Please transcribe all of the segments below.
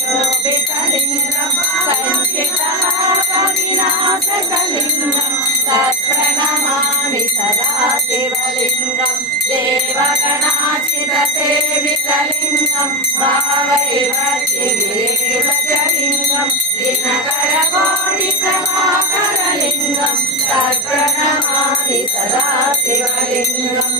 शोभितलिङ्गं सञ्चितविनाशकलिङ्गं तत्प्रणमामि सदा शिवलिङ्गं देवगणाचितसेवितलिङ्गं भावैवर्तिवेवजलिङ्गं दिनकरकोटिप्रभाकरलिङ्गं तत्प्रणमामि सदा शिवलिङ्गम्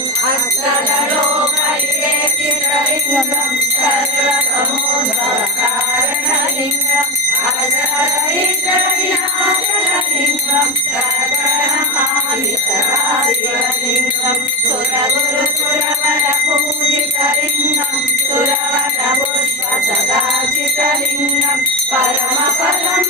अष्टदलोकैवेशितलिङ्गं सर्वसमुद्भवकारणलिङ्गम् अजरैर्विनाशकलिङ्गं तत्प्रणमामि सदा शिवलिङ्गं सुरगुरुसुरवरपूजितलिङ्गं सुरवरपुष्पसदाचितलिङ्गं परमपदं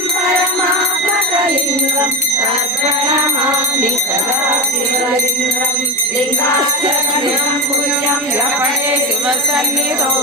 परमात्मकलिङ्गं तत्प्रणमामि सदा शिवलिङ्गं लिङ्गाचरणं पुण्यं यपये शिवसन्निधौ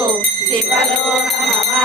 शिवलोकमवा